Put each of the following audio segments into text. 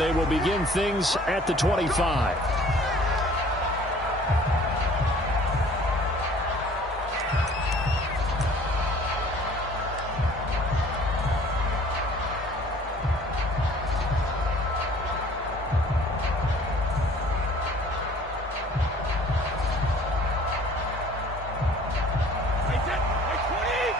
and they will begin things at the 25.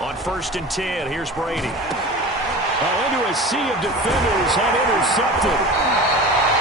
On 1st and 10, here's Brady. Into a sea of defenders and intercepted.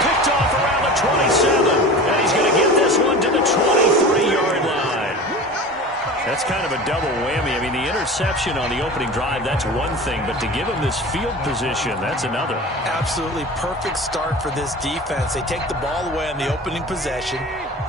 Picked off around the 27. And he's going to get this one to the 23-yard line. That's kind of a double whammy. I mean, the interception on the opening drive, that's one thing. But to give him this field position, that's another. Absolutely perfect start for this defense. They take the ball away on the opening possession.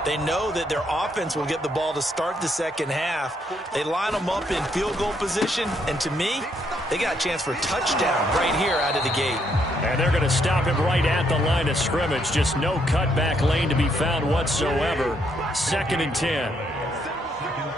They know that their offense will get the ball to start the second half. They line them up in field goal position, and to me, they got a chance for a touchdown right here out of the gate. And they're going to stop him right at the line of scrimmage. Just no cutback lane to be found whatsoever. 2nd and 10.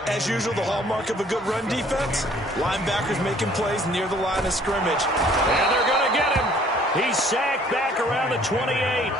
As usual, the hallmark of a good run defense, linebackers making plays near the line of scrimmage. And they're going to get him. He's sacked back around the 28.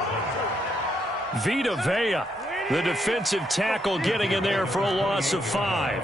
Vita Vea, the defensive tackle, getting in there for a loss of 5.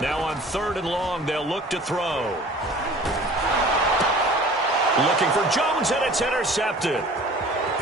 Now on 3rd and long, they'll look to throw. Looking for Jones, and it's intercepted.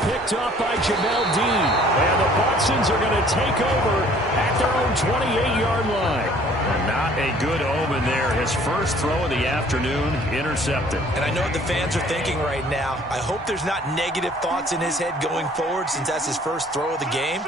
Picked up by Jamel Dean. And the Bucsons are going to take over at their own 28-yard line. And not a good omen there. His first throw of the afternoon, intercepted. And I know what the fans are thinking right now. I hope there's not negative thoughts in his head going forward since that's his first throw of the game.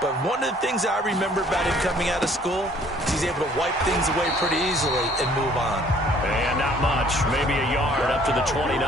But one of the things I remember about him coming out of school is he's able to wipe things away pretty easily and move on. And not much, maybe a yard up to the 29.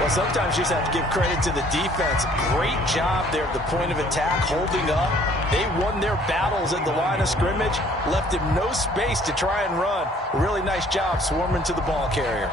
Well, sometimes you just have to give credit to the defense. Great job there at the point of attack, holding up. They won their battles at the line of scrimmage, left him no space to try and run. A really nice job swarming to the ball carrier.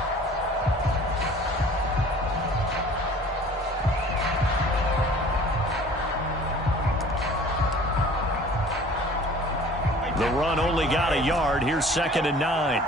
The run only got a yard. Here's 2nd and 9.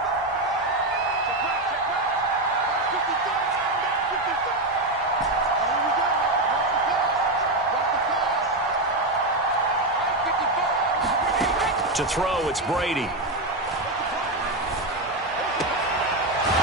To throw, it's Brady.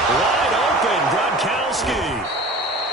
Wide open, Gronkowski.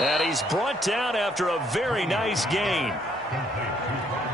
And he's brought down after a very nice gain.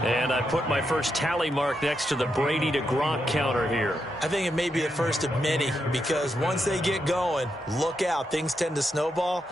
And I put my first tally mark next to the Brady to Gronk counter here. I think it may be the first of many because once they get going, look out, things tend to snowball.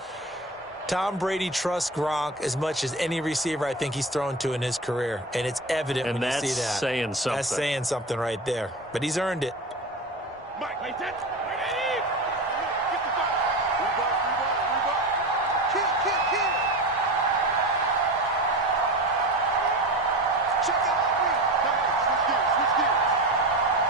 Tom Brady trusts Gronk as much as any receiver I think he's thrown to in his career. And it's evident when you see that. And that's saying something. That's saying something right there. But he's earned it.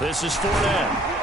This is Fournette.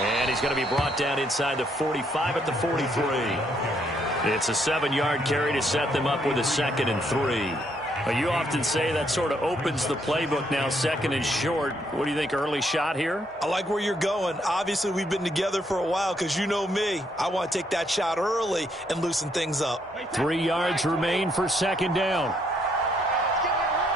And he's going to be brought down inside the 45 at the 43. It's a 7-yard carry to set them up with a 2nd and 3. You often say that sort of opens the playbook now, 2nd and short. What do you think, early shot here? I like where you're going. Obviously, we've been together for a while because you know me. I want to take that shot early and loosen things up. 3 yards remain for 2nd down.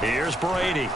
Here's Brady.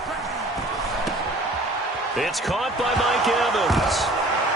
It's caught by Mike Evans.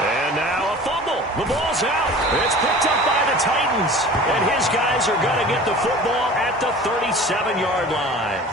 And now a fumble. The ball's out. It's picked up by the Titans. And his guys are going to get the football at the 37-yard line.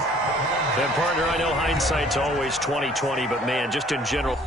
And, partner, I know hindsight's always 20/20, but, man, just in general.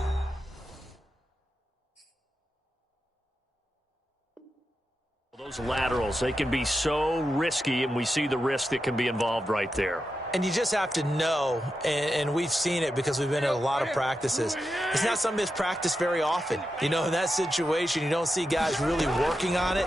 Those laterals, they can be so risky, and we see the risk that can be involved right there. And you just have to know, and we've seen it because we've been at a lot of practices. It's not something that's practiced very often. You know, in that situation, you don't see guys really working on it.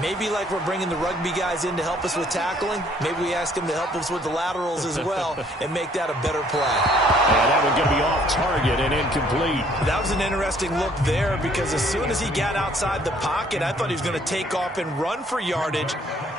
Maybe like we're bringing the rugby guys in to help us with tackling. Maybe we ask them to help us with the laterals as well and make that a better play. Yeah, that one's going to be off target and incomplete. That was an interesting look there because as soon as he got outside the pocket, I thought he was going to take off and run for yardage.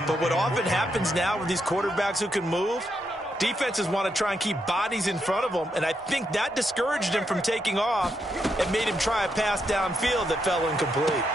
But what often happens now with these quarterbacks who can move, defenses want to try and keep bodies in front of them, and I think that discouraged him from taking off and made him try a pass downfield that fell incomplete.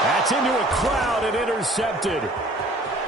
That's into a crowd and intercepted.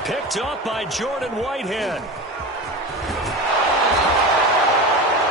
Picked up by Jordan Whitehead.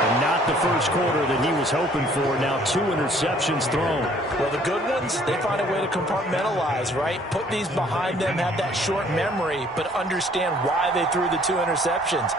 And not the first quarter that he was hoping for. Now 2 interceptions thrown. Well, the good ones, they find a way to compartmentalize, right? Put these behind them, have that short memory, but understand why they threw the 2 interceptions.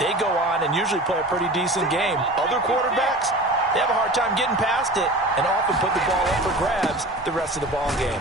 They go on and usually play a pretty decent game. Other quarterbacks, they have a hard time getting past it and often put the ball up for grabs the rest of the ball game.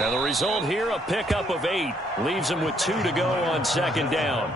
And the result here, a pickup of 8. Leaves them with 2 to go on second down.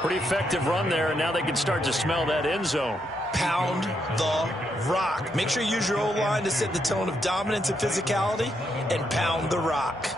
Pretty effective run there, and now they can start to smell that end zone. Pound the rock. Make sure you use your O-line to set the tone of dominance and physicality, and pound the rock.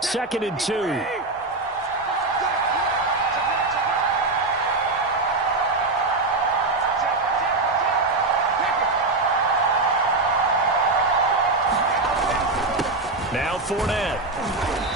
Second and 2. Now Fournette.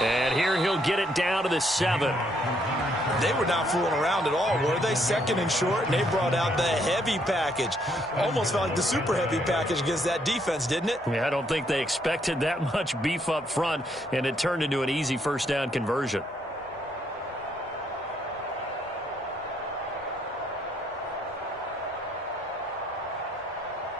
And here he'll get it down to the 7. They were not fooling around at all, were they? Second and short, and they brought out the heavy package. Almost felt like the super heavy package against that defense, didn't it? Yeah, I don't think they expected that much beef up front, and it turned into an easy first down conversion.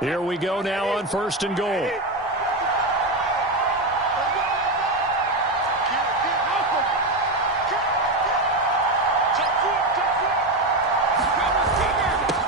Here we go now on first and goal.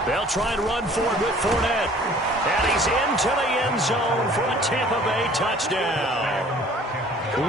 They'll try and run for it with Fournette. And he's into the end zone for a Tampa Bay touchdown.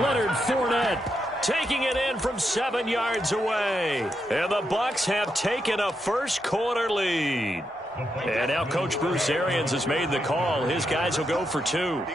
Leonard Fournette taking it in from 7 yards away. And the Bucs have taken a first quarter lead. And now Coach Bruce Arians has made the call. His guys will go for 2.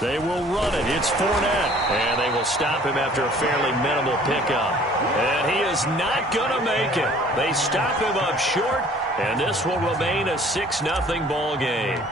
They will run it. It's Fournette. And they will stop him after a fairly minimal pickup. And he is not going to make it. They stop him up short, and this will remain a 6-0 ball game.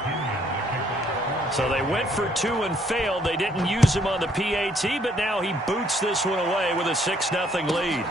So they went for 2 and failed. They didn't use him on the PAT, but now he boots this one away with a 6-0 lead.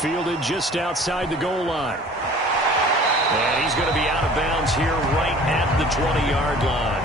Fielded just outside the goal line. And he's going to be out of bounds here right at the 20-yard line.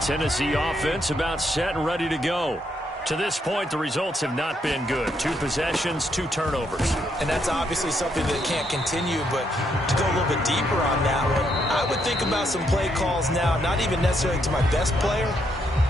Tennessee offense about set and ready to go. To this point, the results have not been good. 2 possessions, 2 turnovers. And that's obviously something that can't continue, but to go a little bit deeper on that one, I would think about some play calls now, not even necessarily to my best player,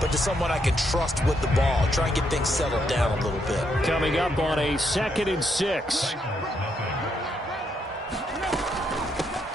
but to someone I can trust with the ball. Try and get things settled down a little bit. Coming up on a 2nd and 6.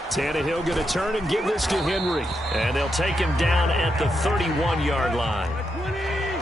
Tannehill going to turn and give this to Henry. And they'll take him down at the 31-yard line.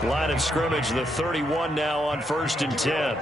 Line of scrimmage, the 31 now on 1st and 10.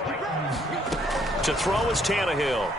To throw is Tannehill.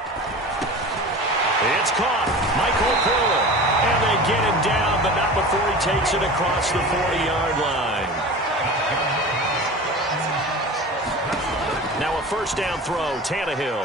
It's caught. Michael Porter. And they get him down, but not before he takes it across the 40-yard line. Now a first down throw, Tannehill.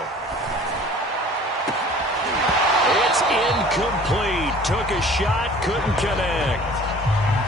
It's incomplete. Took a shot, couldn't connect.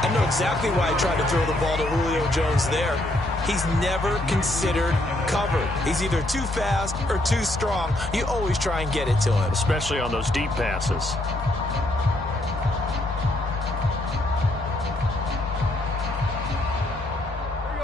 I know exactly why he tried to throw the ball to Julio Jones there. He's never considered covered. He's either too fast or too strong. You always try and get it to him. Especially on those deep passes.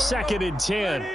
Second and 10.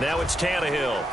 Now it's Tannehill.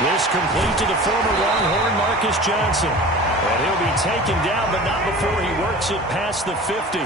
This complete to the former Longhorn Marcus Johnson. And he'll be taken down, but not before he works it past the 50.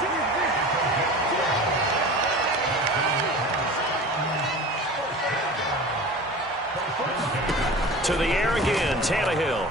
To the air again, Tannehill.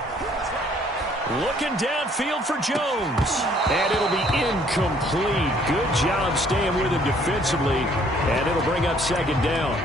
Looking downfield for Jones. And it'll be incomplete. Good job staying with him defensively. And it'll bring up second down.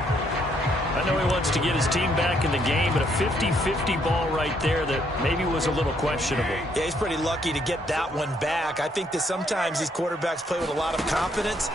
I know he wants to get his team back in the game, but a 50-50 ball right there that maybe was a little questionable. Yeah, he's pretty lucky to get that one back. I think that sometimes these quarterbacks play with a lot of confidence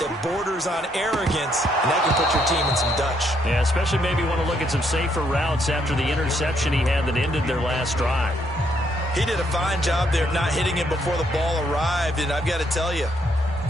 that borders on arrogance, and that can put your team in some Dutch. Yeah, especially maybe want to look at some safer routes after the interception he had that ended their last drive. He did a fine job there of not hitting him before the ball arrived, and I've got to tell you,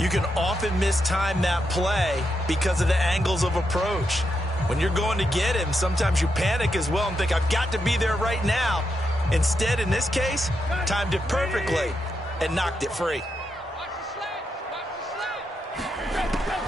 you can often mistime that play because of the angles of approach. When you're going to get him, sometimes you panic as well and think, I've got to be there right now. Instead, in this case, timed it perfectly and knocked it free.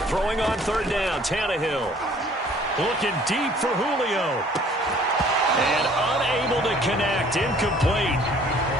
Throwing on third down, Tannehill. Looking deep for Julio. And unable to connect, incomplete.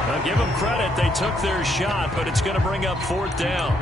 Now give them credit, they took their shot, but it's going to bring up fourth down.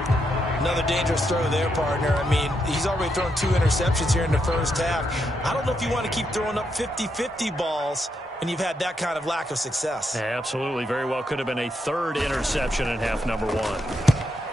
Another dangerous throw there, partner. I mean, he's already thrown 2 interceptions here in the first half. I don't know if you want to keep throwing up 50-50 balls when you've had that kind of lack of success. Yeah, absolutely. Very well could have been a third interception in half number 1.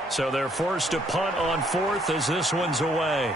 So they're forced to punt on fourth as this one's away.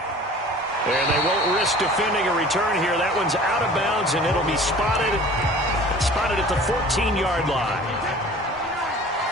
And they won't risk defending a return here. That one's out of bounds, and it'll be spotted at the 14-yard line.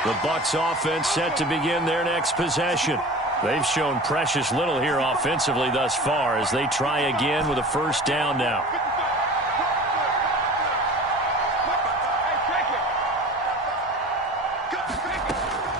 The Bucs offense set to begin their next possession. They've shown precious little here offensively thus far as they try again with a first down now.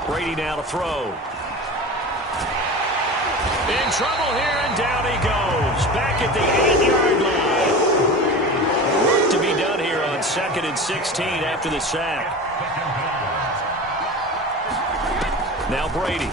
Brady now to throw. In trouble here, and down he goes. Back at the 8-yard line. Work to be done here on 2nd and 16 after the sack. Now Brady.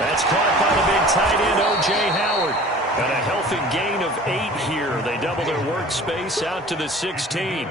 That's caught by the big tight end, O.J. Howard. And a healthy gain of 8 here. They double their workspace out to the 16.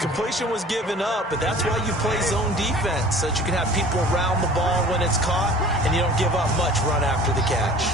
Completion was given up, but that's why you play zone defense, so that you can have people around the ball when it's caught, and you don't give up much run after the catch.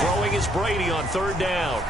Throwing is Brady on third down.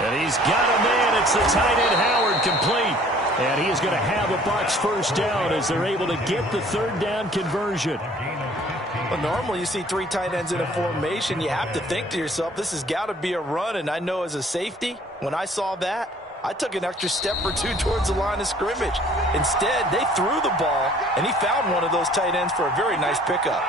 And he's got a man. It's the tight end Howard, complete. And he is going to have a Bucs first down as they're able to get the third down conversion. Well, normally you see 3 tight ends in a formation. You have to think to yourself, this has got to be a run. And I know as a safety, when I saw that, I took an extra step or 2 towards the line of scrimmage. Instead, they threw the ball, and he found one of those tight ends for a very nice pickup.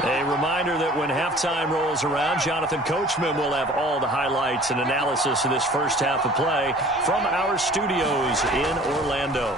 A reminder that when halftime rolls around, Jonathan Coachman will have all the highlights and analysis of this first half of play from our studios in Orlando.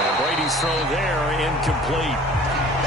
And Brady's throw there, incomplete.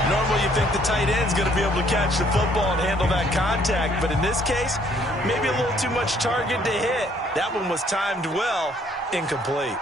Normally you think the tight end's going to be able to catch the football and handle that contact, but in this case, maybe a little too much target to hit. That one was timed well, incomplete.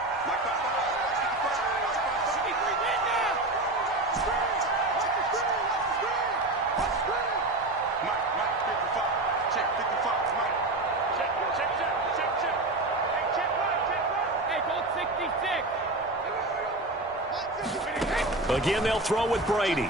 Again, they'll throw with Brady.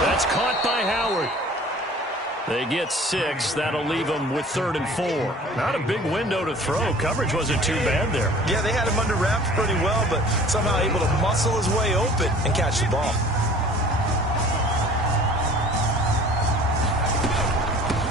That's caught by Howard. They get 6. That'll leave them with 3rd and 4. Not a big window to throw. Coverage wasn't too bad there. Yeah, they had him under wraps pretty well, but somehow able to muscle his way open and catch the ball.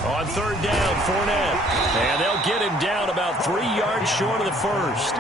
On third down, Fournette. And they'll get him down about 3 yards short of the first.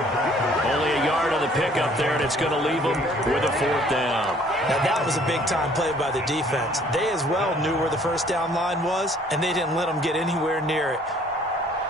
Only a yard on the pickup there, and it's going to leave him with a 4th down. Now, that was a big-time play by the defense. They as well knew where the first down line was, and they didn't let them get anywhere near it.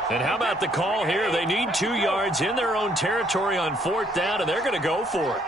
And how about the call here? They need 2 yards in their own territory on 4th down, and they're going to go for it.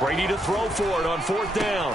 Brady to throw for it on 4th down.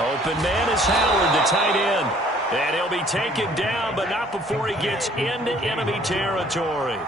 Open man is Howard, the tight end. And he'll be taken down, but not before he gets into enemy territory.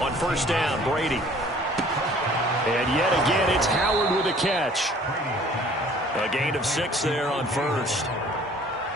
On first down, Brady. And yet again, it's Howard with a catch. A gain of 6 there on first.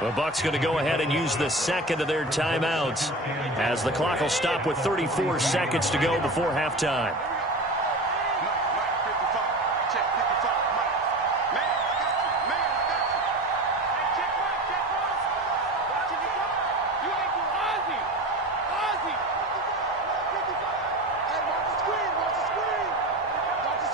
The Bucs going to go ahead and use the second of their timeouts as the clock will stop with 34 seconds to go before halftime.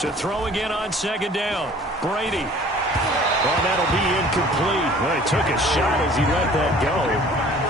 To throw again on second down. Brady. Well, that'll be incomplete. Well, he took a shot as he let that go.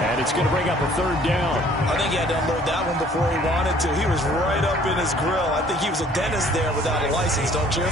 And it's going to bring up a third down. I think he had to unload that one before he wanted to. He was right up in his grill. I think he was a dentist there without a license, don't you?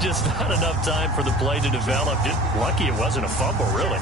Just not enough time for the play to develop. Just lucky it wasn't a fumble, really.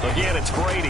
Again, it's Brady.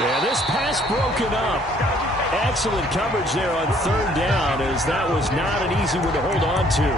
Yeah, this pass broken up. Excellent coverage there on third down, as that was not an easy one to hold on to.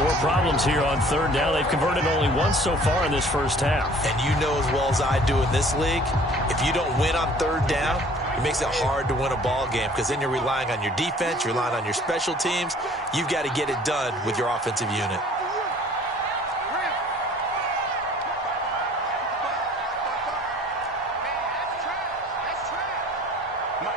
More problems here on third down. They've converted only once so far in this first half. And you know as well as I do in this league, if you don't win on third down, it makes it hard to win a ball game because then you're relying on your defense, you're relying on your special teams. You've got to get it done with your offensive unit.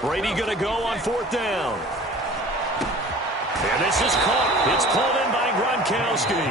Brady going to go on fourth down. And this is caught. It's pulled in by Gronkowski.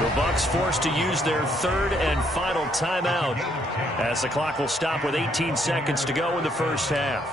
The Bucs forced to use their third and final timeout as the clock will stop with 18 seconds to go in the first half.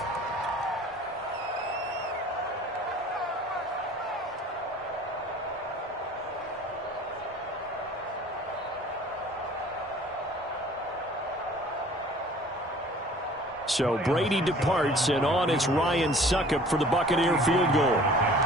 So Brady departs, and on is Ryan Succop for the Buccaneer field goal.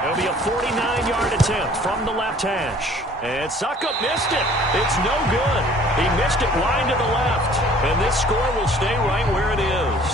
It'll be a 49-yard attempt from the left hash. And Succop missed it. It's no good. He missed it wide to the left. And this score will stay right where it is.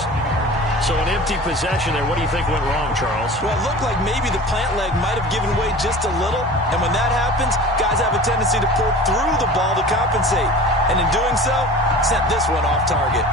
So an empty possession there. What do you think went wrong, Charles? Well, it looked like maybe the plant leg might have given way just a little. And when that happens, guys have a tendency to pull through the ball to compensate. And in doing so, sent this one off target.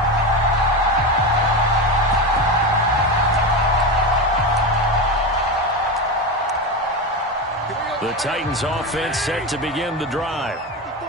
The Titans offense set to begin the drive.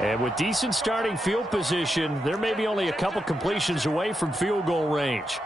And with decent starting field position, there may be only a couple completions away from field goal range.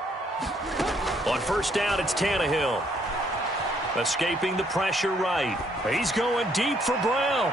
On first down, it's Tannehill. Escaping the pressure right. He's going deep for Brown.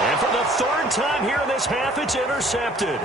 And for the third time here in this half, it's intercepted.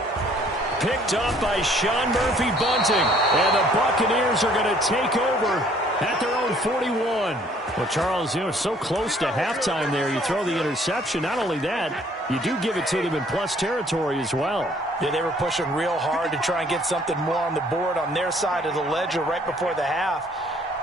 Picked up by Sean Murphy-Bunting. And the Buccaneers are going to take over at their own 41. Well, Charles, you know, so close to halftime there. You throw the interception. Not only that, you do give it to them in plus territory as well. Yeah, they were pushing real hard to try and get something more on the board on their side of the ledger right before the half.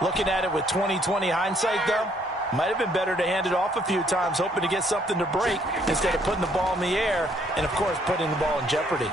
Looking at it with 20/20 hindsight, though, might have been better to hand it off a few times, hoping to get something to break instead of putting the ball in the air and, of course, putting the ball in jeopardy.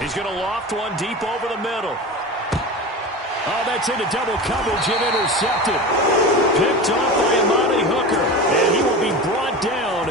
He's going to loft one deep over the middle. Oh, that's into double coverage and intercepted. Picked off by Amani Hooker. And he will be brought down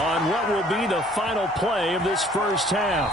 on what will be the final play of this first half.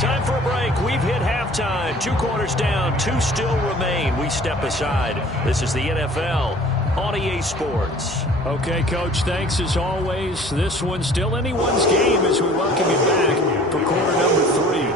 Time for a break. We've hit halftime. 2 quarters down. 2 still remain. We step aside. This is the NFL on EA Sports. Okay, Coach, thanks as always. This one's still anyone's game as we welcome you back for quarter number 3.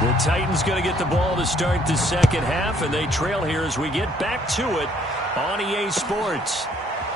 The Titans going to get the ball to start the second half, and they trail here as we get back to it on EA Sports.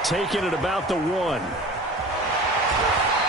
Taking it about the 1.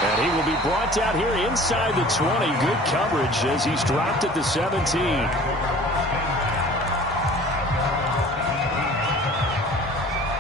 And he will be brought down here inside the 20. Good coverage as he's dropped at the 17.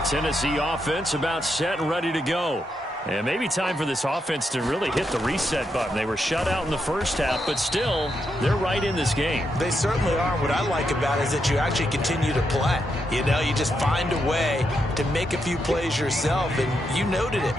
Tennessee offense about set and ready to go. And maybe time for this offense to really hit the reset button. They were shut out in the first half, but still, they're right in this game. They certainly are. What I like about it is that you actually continue to play. You know, you just find a way to make a few plays yourself, and you noted it.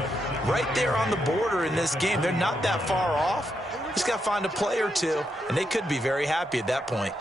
Right there on the border in this game, they're not that far off. Just got to find a play or two, and they could be very happy at that point.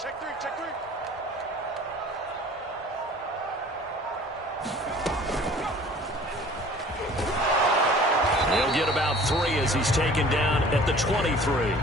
He'll get about 3 as he's taken down at the 23.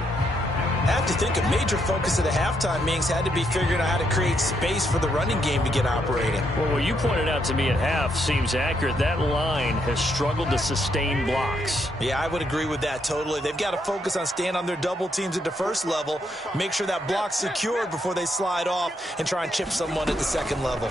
I have to think a major focus of the halftime meetings had to be figuring out how to create space for the running game to get operating. Well, what you pointed out to me at half seems accurate. That line has struggled to sustain blocks. Yeah, I would agree with that totally. They've got to focus on staying on their double teams at the first level, make sure that block's secured before they slide off and try and chip someone at the second level.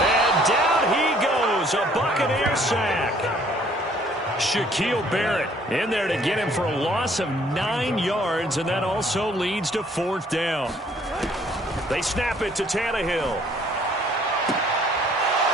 And down he goes, a Buccaneer sack. Shaquille Barrett in there to get him for a loss of 9 yards, and that also leads to 4th down. They snap it to Tannehill.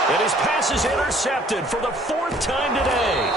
And his pass is intercepted for the 4th time today.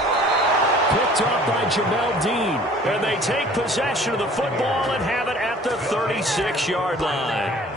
Picked off by Jamel Dean. And they take possession of the football and have it at the 36-yard line.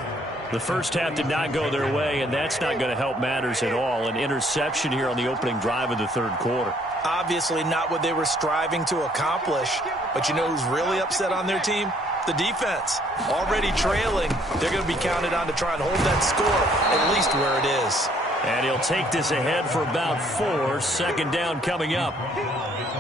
The first half did not go their way, and that's not going to help matters at all. An interception here on the opening drive of the third quarter. Obviously not what they were striving to accomplish. But you know who's really upset on their team? The defense. Already trailing. They're going to be counted on to try and hold that score, at least where it is. And he'll take this ahead for about 4. 2nd down coming up.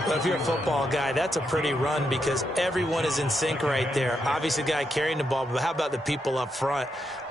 But if you're a football guy, that's a pretty run because everyone is in sync right there. Obviously, the guy carrying the ball, but how about the people up front?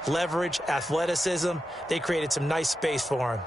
Leverage, athleticism, they created some nice space for him.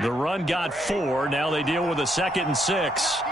The run got 4. Now they deal with a 2nd and 6.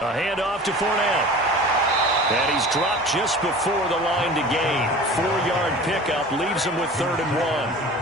A handoff to Fournette. And he's dropped just before the line to gain. 4-yard pickup leaves him with 3rd and 1.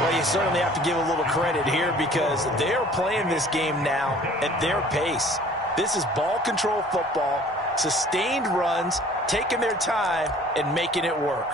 Well, you certainly have to give a little credit here because they're playing this game now at their pace. This is ball control football, sustained runs, taking their time, and making it work.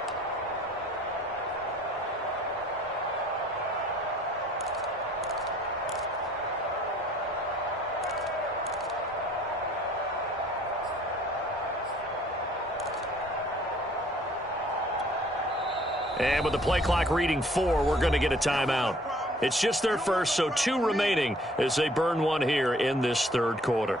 And with the play clock reading 4, we're going to get a timeout. It's just their first, so 2 remaining as they burn one here in this third quarter.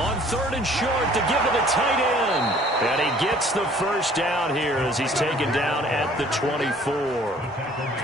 On 3rd and short to give to the tight end. And he gets the first down here as he's taken down at the 24.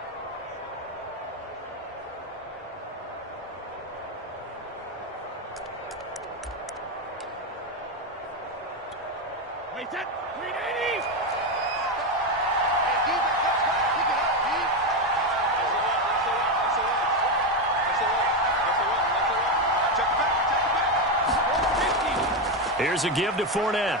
Here's a give to Fournette.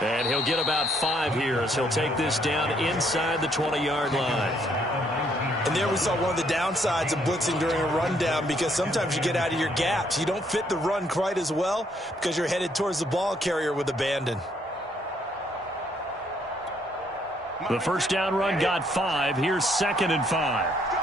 And he'll get about 5 here as he'll take this down inside the 20-yard line. And there we saw one of the downsides of blitzing during a rundown because sometimes you get out of your gaps. You don't fit the run quite as well because you're headed towards the ball carrier with abandon. The first down run got 5. Here's 2nd and 5.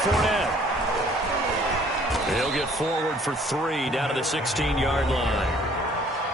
Fournette. He'll get forward for 3 down to the 16-yard line.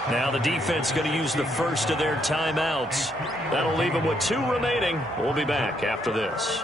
Now the defense going to use the first of their timeouts. That'll leave them with 2 remaining. We'll be back after this.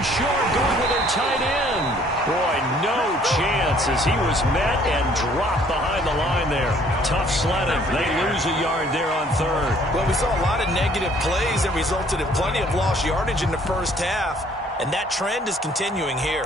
down short, going with their tight end. Boy, no chance as he was met and dropped behind the line there. Tough sledding. They lose a yard there on third. Well, we saw a lot of negative plays that resulted in plenty of lost yardage in the first half, and that trend is continuing here.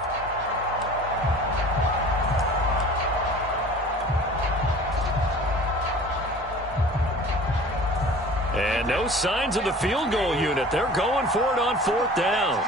And no signs of the field goal unit. They're going for it on fourth down.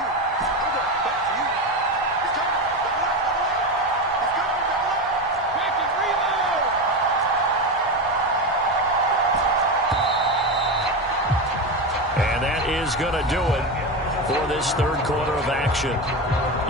And that is going to do it for this third quarter of action.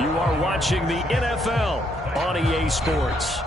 You are watching the NFL on EA Sports.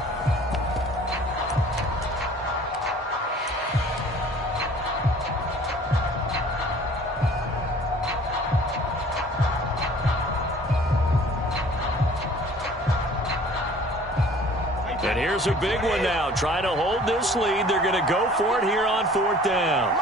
And here's a big one now. Trying to hold this lead. They're going to go for it here on fourth down.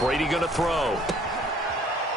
Brady going to throw.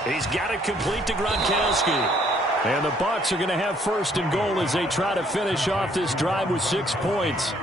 He's got it complete to Gronkowski. And the Bucs are going to have first and goal as they try to finish off this drive with 6 points.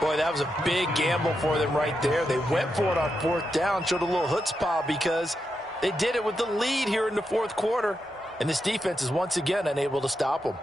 Boy, that was a big gamble for them right there. They went for it on fourth down, showed a little chutzpah because they did it with the lead here in the fourth quarter. And this defense is once again unable to stop them.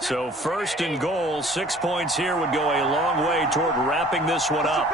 So first and goal, 6 points here would go a long way toward wrapping this one up.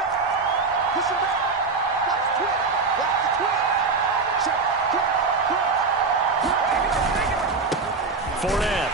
Fournette.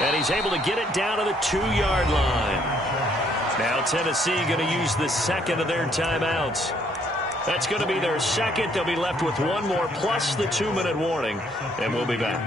And he's able to get it down to the 2-yard line. Now Tennessee going to use the second of their timeouts. That's going to be their second. They'll be left with one more plus the 2-minute warning. And we'll be back.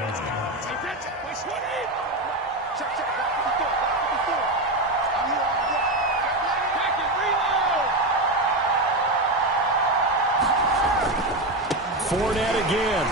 Fournette again.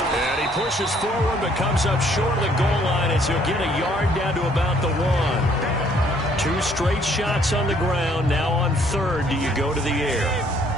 And he pushes forward but comes up short of the goal line as he'll get a yard down to about the 1. 2 straight shots on the ground. Now on third, do you go to the air?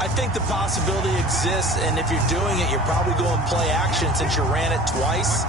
I think the possibility exists, and if you're doing it, you're probably going play action since you ran it twice.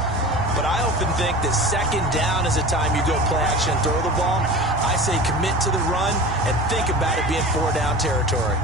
But I often think that second down is the time you go play action and throw the ball. I say commit to the run and think about it being 4-down territory.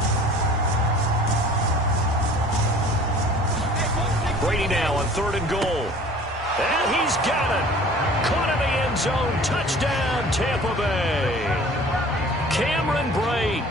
Brady now on third and goal. And he's got it. Caught in the end zone. Touchdown, Tampa Bay. Cameron Brate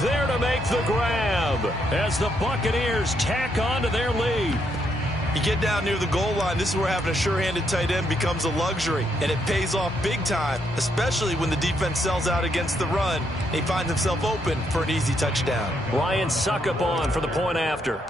there to make the grab as the Buccaneers tack on to their lead. You get down near the goal line, this is where having a sure-handed tight end becomes a luxury, and it pays off big time, especially when the defense sells out against the run. He finds himself open for an easy touchdown. Ryan Suckup on for the point after.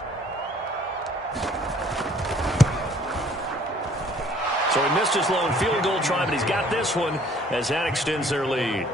So he missed his lone field goal try, but he's got this one as that extends their lead.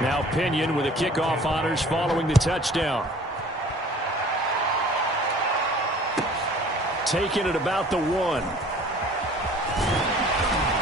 Now Pinion with the kickoff honors following the touchdown. Taking it about the 1.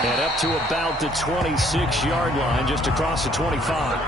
And up to about the 26-yard line, just across the 25.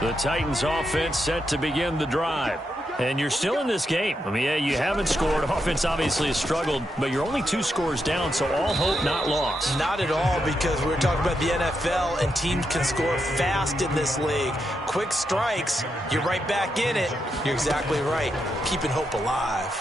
The Titans offense set to begin the drive. And you're still in this game. I mean, yeah, you haven't scored. Offense obviously has struggled, but you're only 2 scores down, so all hope not lost. Not at all, because we're talking about the NFL, and teams can score fast in this league. Quick strikes, you're right back in it. You're exactly right. Keeping hope alive.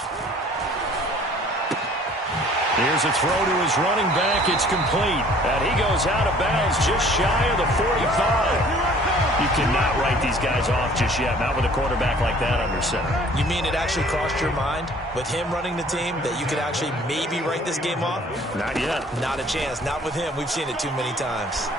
Here's a throw to his running back. It's complete. And he goes out of bounds just shy of the 45. You cannot write these guys off just yet, not with a quarterback like that under center. You mean it actually crossed your mind with him running the team that you could actually maybe write this game off? Not yet. Not a chance. Not with him. We've seen it too many times.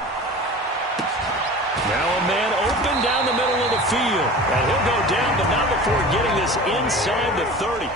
Now a man open down the middle of the field. And he'll go down, but not before getting this inside the 30.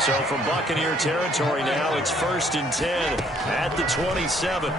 So from Buccaneer territory now, it's 1st and 10 at the 27.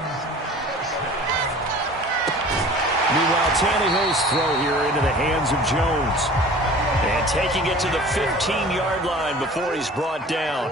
Meanwhile, Tannehill's throw here into the hands of Jones. And taking it to the 15-yard line before he's brought down.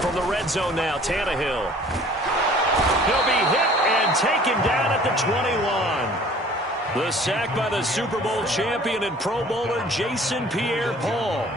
From the red zone now, Tannehill. He'll be hit and taken down at the 21. The sack by the Super Bowl champion and Pro Bowler Jason Pierre-Paul.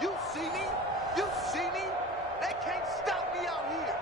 You see me? You see me? They can't stop me out here.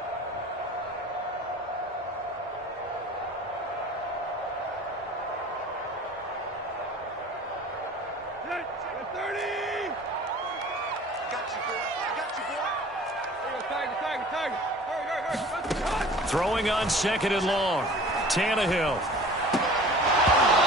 Throwing on 2nd and long. Tannehill.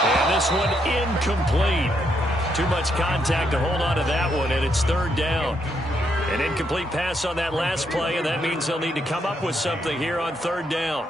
And this one incomplete. Too much contact to hold on to that one, and it's 3rd down. An incomplete pass on that last play, and that means they'll need to come up with something here on 3rd down.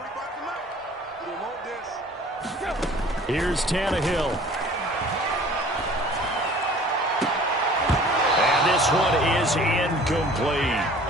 Here's Tannehill. And this one is incomplete.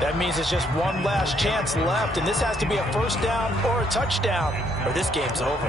That means it's just one last chance left, and this has to be a 1st down or a touchdown, or this game's over.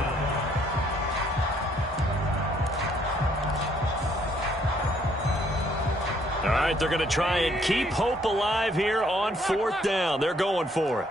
All right, they're going to try and keep hope alive here on 4th down. They're going for it.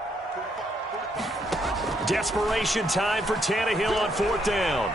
Desperation time for Tannehill on 4th down.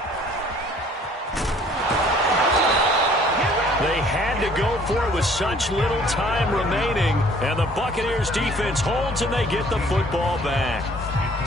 They had to go for it with such little time remaining, and the Buccaneers defense holds and they get the football back.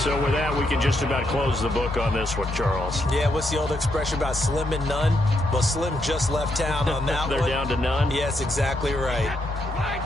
So with that, we can just about close the book on this one, Charles. Yeah, what's the old expression about slim and none? Well, Slim just left town on that They're one. down to none? Yes, exactly right.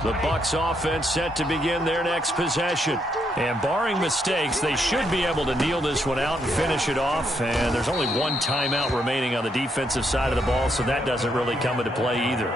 The Bucs offense set to begin their next possession. And barring mistakes, they should be able to kneel this one out and finish it off. And there's only one timeout remaining on the defensive side of the ball, so that doesn't really come into play either.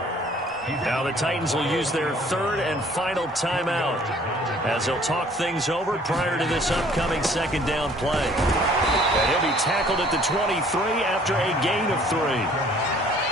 Now the Titans will use their 3rd and final timeout as they'll talk things over prior to this upcoming 2nd down play. And he'll be tackled at the 23 after a gain of 3.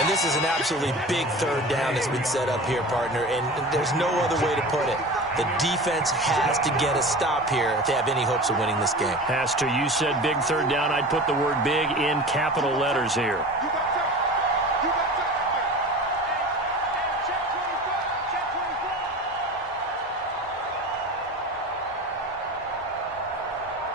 And this is an absolutely big 3rd down that's been set up here, partner, and there's no other way to put it. The defense has to get a stop here if they have any hopes of winning this game. Has to. You said big 3rd down. I'd put the word big in capital letters here.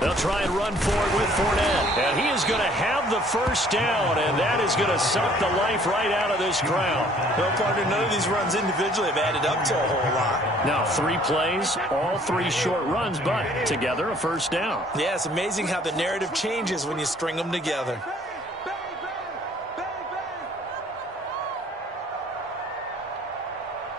They'll try and run for it with Fournette. And he is going to have the 1st down, and that is going to suck the life right out of this crowd. Well, partner, none of these runs individually have added up to a whole lot. Now, 3 plays, all 3 short runs, but together a 1st down. Yeah, it's amazing how the narrative changes when you string them together.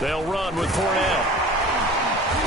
They'll run with Fournette.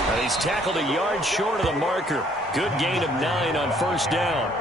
And he's tackled a yard short of the marker. Good gain of 9 on 1st down.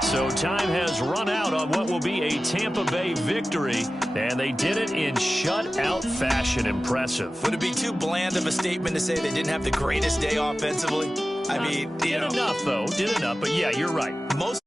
So time has run out on what will be a Tampa Bay victory, and they did it in shutout fashion. Impressive. Would it be too bland of a statement to say they didn't have the greatest day offensively? I mean, did enough, though. Did enough, but yeah, you're right. Most